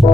Hello,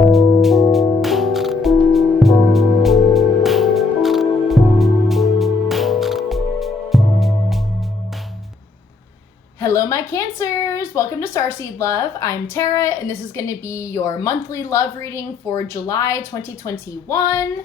my Cancers! Welcome to Starseed Love. I'm Tara, and this is going to be your monthly love reading for July 2021.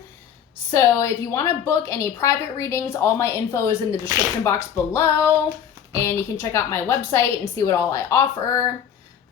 So if you want to book any private readings, all my info is in the description box below, and you can check out my website and see what all I offer.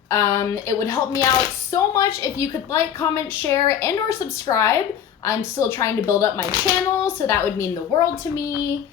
It would help me out so much if you could like, comment, share, and or subscribe. I'm still trying to build up my channel, so that would mean the world to me.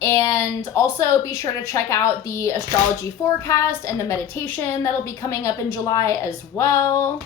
And also be sure to check out the astrology forecast and the meditation that'll be coming up in July as well.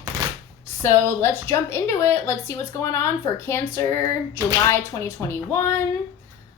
So let's jump into it. Let's see what's going on for Cancer, July 2021.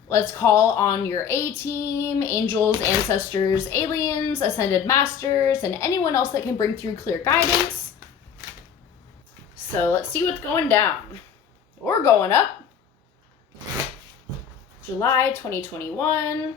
Let's call on your A-team, angels, ancestors, aliens, ascended masters, and anyone else that can bring through clear guidance. So let's see what's going down or going up. July 2021.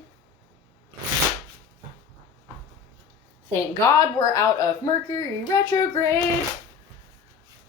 Thank God we're out of Mercury retrograde.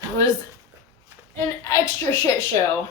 It was an extra shit show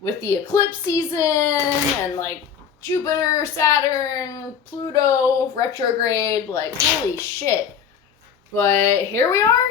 with the eclipse season and like Jupiter, Saturn, Pluto retrograde. Like, holy shit. But here we are,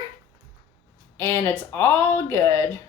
and it's all good.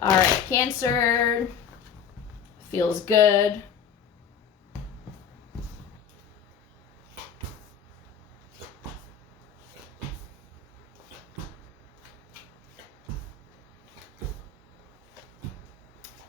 All right, Cancer, feels good.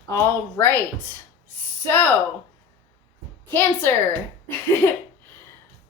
All right, so Cancer.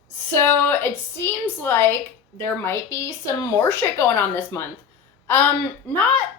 So it seems like there might be some more shit going on this month. Not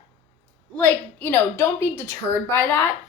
like, you know, don't be deterred by that,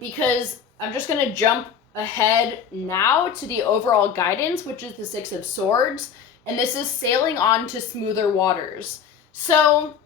because I'm just going to jump ahead now to the overall guidance, which is the Six of Swords, and this is sailing on to smoother waters. So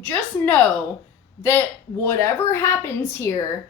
just know that whatever happens here,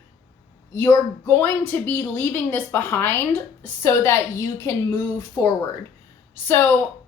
you're going to be leaving this behind so that you can move forward. So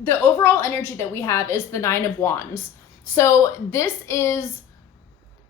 the overall energy that we have is the Nine of Wands. So this is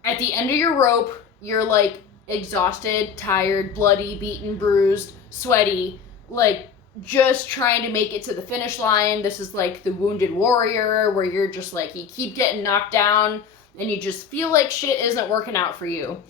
at the end of your rope. You're like exhausted, tired, bloody, beaten, bruised, sweaty, like just trying to make it to the finish line. This is like the wounded warrior where you're just like, you keep getting knocked down and you just feel like shit isn't working out for you.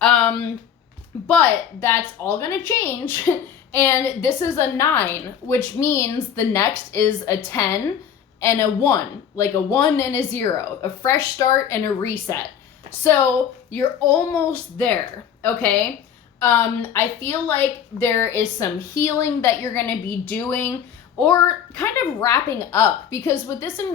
But that's all gonna change. And this is a 9, which means the next is a 10 and a 1, like a 1 and a 0, a fresh start and a reset. So you're almost there, okay? I feel like there is some healing that you're going to be doing or kind of wrapping up, because with this in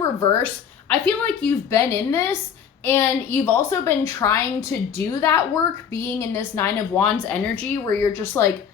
reverse, I feel like you've been in this and you've also been trying to do that work, being in this Nine of Wands energy where you're just like,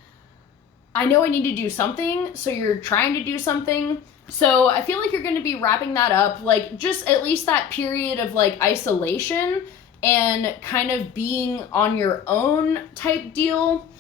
I know I need to do something, so you're trying to do something. So I feel like you're going to be wrapping that up, like just at least that period of like isolation and kind of being on your own type deal.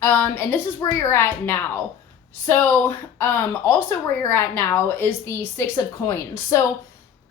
And this is where you're at now. So also where you're at now is the Six of Coins. So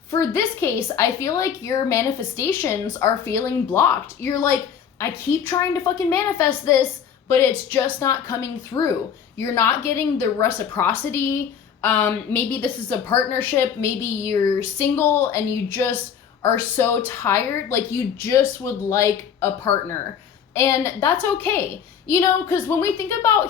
for this case, I feel like your manifestations are feeling blocked. You're like, I keep trying to fucking manifest this, but it's just not coming through. You're not getting the reciprocity. Maybe this is a partnership. Maybe you're single and you just are so tired, like you just would like a partner. And that's okay. You know, because when we think about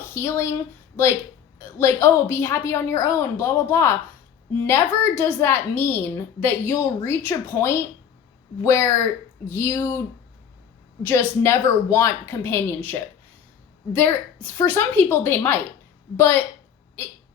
healing, like, oh, be happy on your own, blah, blah, blah. Never does that mean that you'll reach a point where you just never want companionship. For some people, they might, but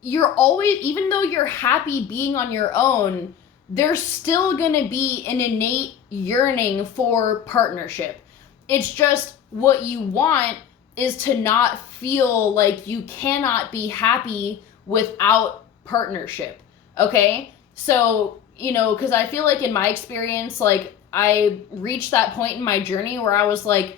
you're always, even though you're happy being on your own, there's still gonna be an innate yearning for partnership. It's just what you want is to not feel like you cannot be happy without partnership, okay? So, you know, because I feel like in my experience, like I reached that point in my journey where I was like,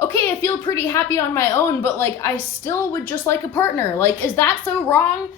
okay, I feel pretty happy on my own, but like I still would just like a partner. Like, is that so wrong?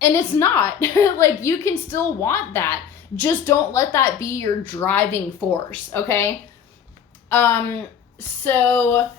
And it's not. Like, you can still want that. Just don't let that be your driving force, okay? So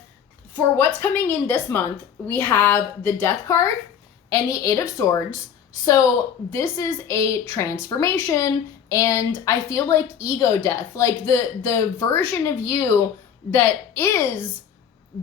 for what's coming in this month, we have the Death card and the Eight of Swords. So this is a transformation, and I feel like ego death, like the version of you that is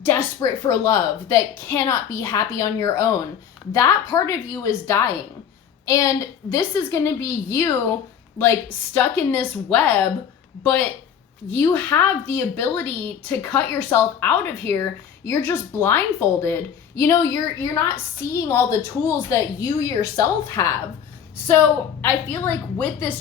desperate for love, that cannot be happy on your own. That part of you is dying. And this is going to be you, like, stuck in this web, but you have the ability to cut yourself out of here. You're just blindfolded. You know, you're not seeing all the tools that you yourself have. So I feel like with this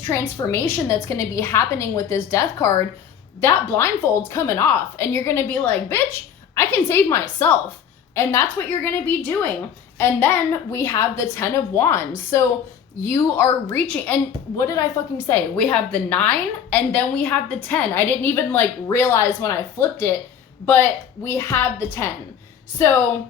transformation that's going to be happening with this Death card, that blindfold's coming off, and you're going to be like, bitch, I can save myself. And that's what you're going to be doing. And then we have the 10 of Wands. So you are reaching, and what did I fucking say? We have the 9, and then we have the 10. I didn't even, like, realize when I flipped it, but we have the 10. So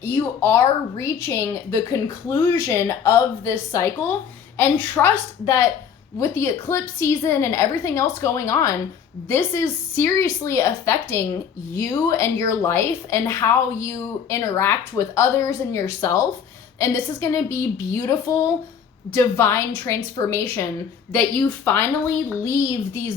you are reaching the conclusion of this cycle, and trust that with the eclipse season and everything else going on, this is seriously affecting you and your life and how you interact with others and yourself. And this is going to be beautiful, divine transformation, that you finally leave these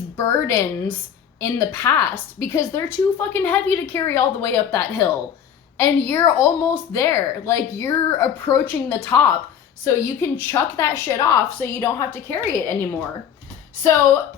burdens in the past, because they're too fucking heavy to carry all the way up that hill. And you're almost there. Like, you're approaching the top, so you can chuck that shit off so you don't have to carry it anymore. So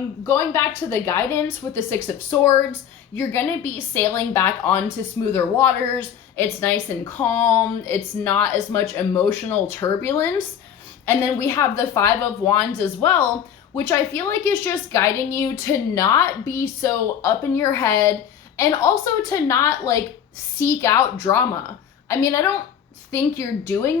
going back to the guidance with the Six of Swords, you're going to be sailing back onto smoother waters. It's nice and calm. It's not as much emotional turbulence. And then we have the Five of Wands as well, which I feel like is just guiding you to not be so up in your head, and also to not, like, seek out drama. I mean, I don't think you're doing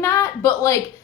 that, but, like,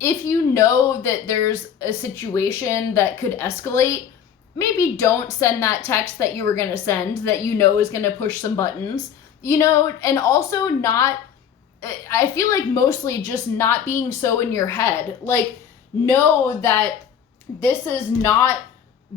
if you know that there's a situation that could escalate, maybe don't send that text that you were going to send that you know is going to push some buttons, you know, and also not, I feel like mostly just not being so in your head. Like, know that this is not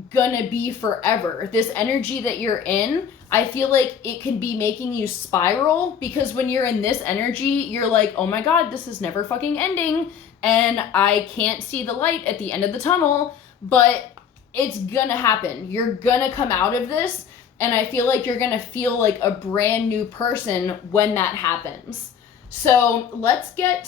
gonna be forever. This energy that you're in, I feel like it could be making you spiral, because when you're in this energy, you're like, oh my God, this is never fucking ending, and I can't see the light at the end of the tunnel, but it's gonna happen. You're gonna come out of this, and I feel like you're gonna feel like a brand new person when that happens. So let's get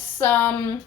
some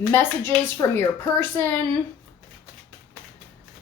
messages from your person.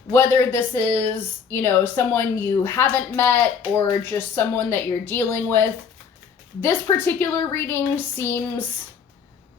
Whether this is, you know, someone you haven't met or just someone that you're dealing with. This particular reading seems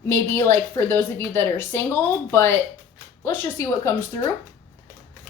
maybe like for those of you that are single, but let's just see what comes through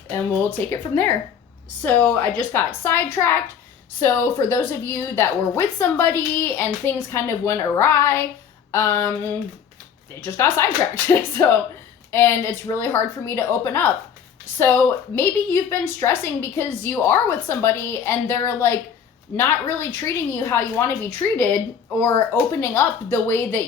and we'll take it from there. So I just got sidetracked. So for those of you that were with somebody and things kind of went awry, they just got sidetracked. So, and it's really hard for me to open up. So maybe you've been stressing because you are with somebody and they're, like, not really treating you how you want to be treated, or opening up the way that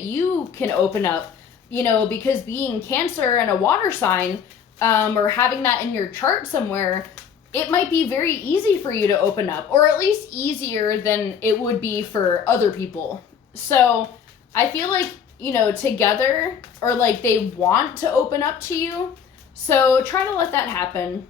you can open up, you know, because being Cancer and a water sign, or having that in your chart somewhere, it might be very easy for you to open up, or at least easier than it would be for other people. So I feel like, you know, together, or like they want to open up to you. So try to let that happen.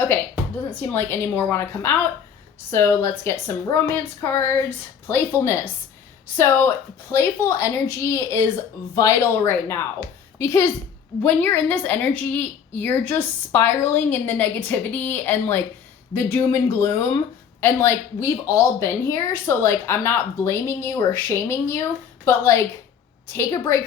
Okay, doesn't seem like any more want to come out. So let's get some romance cards. Playfulness. So playful energy is vital right now, because when you're in this energy, you're just spiraling in the negativity and, like, the doom and gloom. And, like, we've all been here. So, like, I'm not blaming you or shaming you, but, like, take a break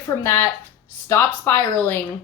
from that. Stop spiraling.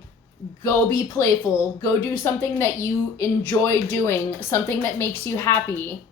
Go be playful. Go do something that you enjoy doing, something that makes you happy,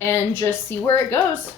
and just see where it goes.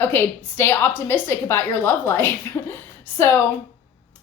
Okay, stay optimistic about your love life. So,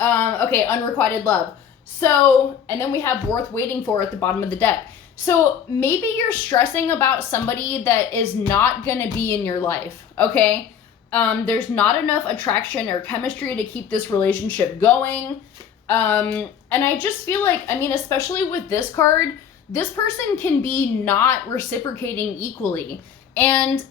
okay, unrequited love. So, and then we have worth waiting for at the bottom of the deck. So maybe you're stressing about somebody that is not going to be in your life, okay? There's not enough attraction or chemistry to keep this relationship going. And I just feel like, I mean, especially with this card, this person can be not reciprocating equally. And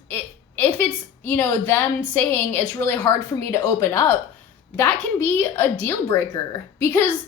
if it's, you know, them saying it's really hard for me to open up, that can be a deal breaker, because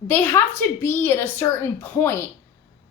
they have to be at a certain point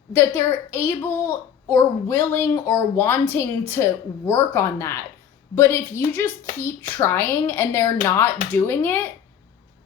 that they're able or willing or wanting to work on that. But if you just keep trying and they're not doing it,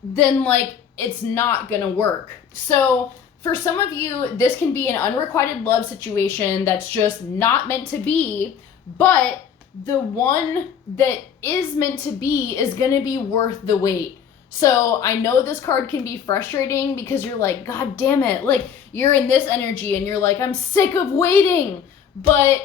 then like it's not gonna work. So for some of you, this can be an unrequited love situation that's just not meant to be, but the one that is meant to be is gonna be worth the wait. So I know this card can be frustrating because you're like, God damn it, like you're in this energy and you're like, I'm sick of waiting, but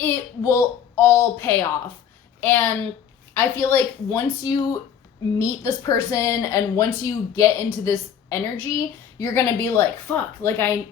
it will all pay off. And I feel like once you meet this person and once you get into this energy, you're gonna be like, fuck, like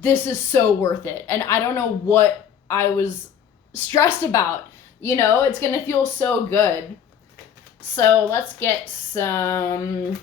this is so worth it. And I don't know what I was stressed about, you know, it's gonna feel so good. So let's get some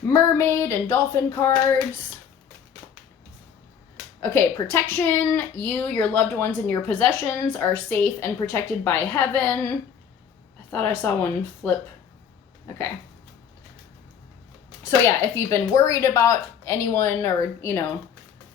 mermaid and dolphin cards. Okay, protection. You, your loved ones, and your possessions are safe and protected by heaven. I thought I saw one flip. Okay. So yeah, if you've been worried about anyone, or, you know,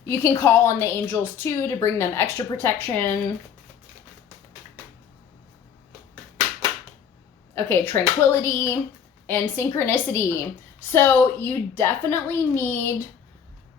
you can call on the angels too to bring them extra protection. Okay, tranquility and synchronicity. So you definitely need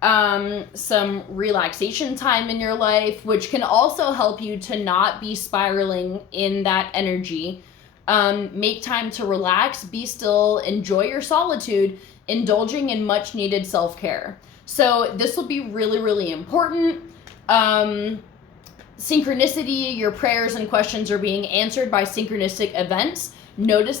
some relaxation time in your life, which can also help you to not be spiraling in that energy. Make time to relax, be still, enjoy your solitude, indulging in much needed self-care. So this will be really, really important. Synchronicity, your prayers and questions are being answered by synchronistic events. Notice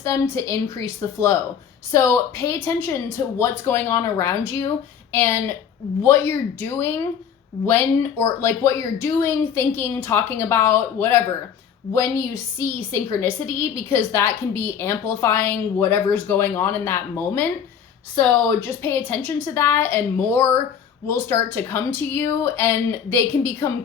them to increase the flow. So pay attention to what's going on around you and what you're doing when, or like what you're doing, thinking, talking about, whatever, when you see synchronicity, because that can be amplifying whatever's going on in that moment. So just pay attention to that, and more will start to come to you, and they can become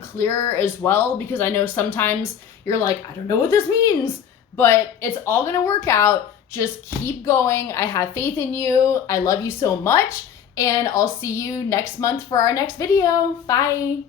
clearer as well, because I know sometimes you're like, I don't know what this means. But it's all gonna work out. Just keep going. I have faith in you. I love you so much. And I'll see you next month for our next video. Bye.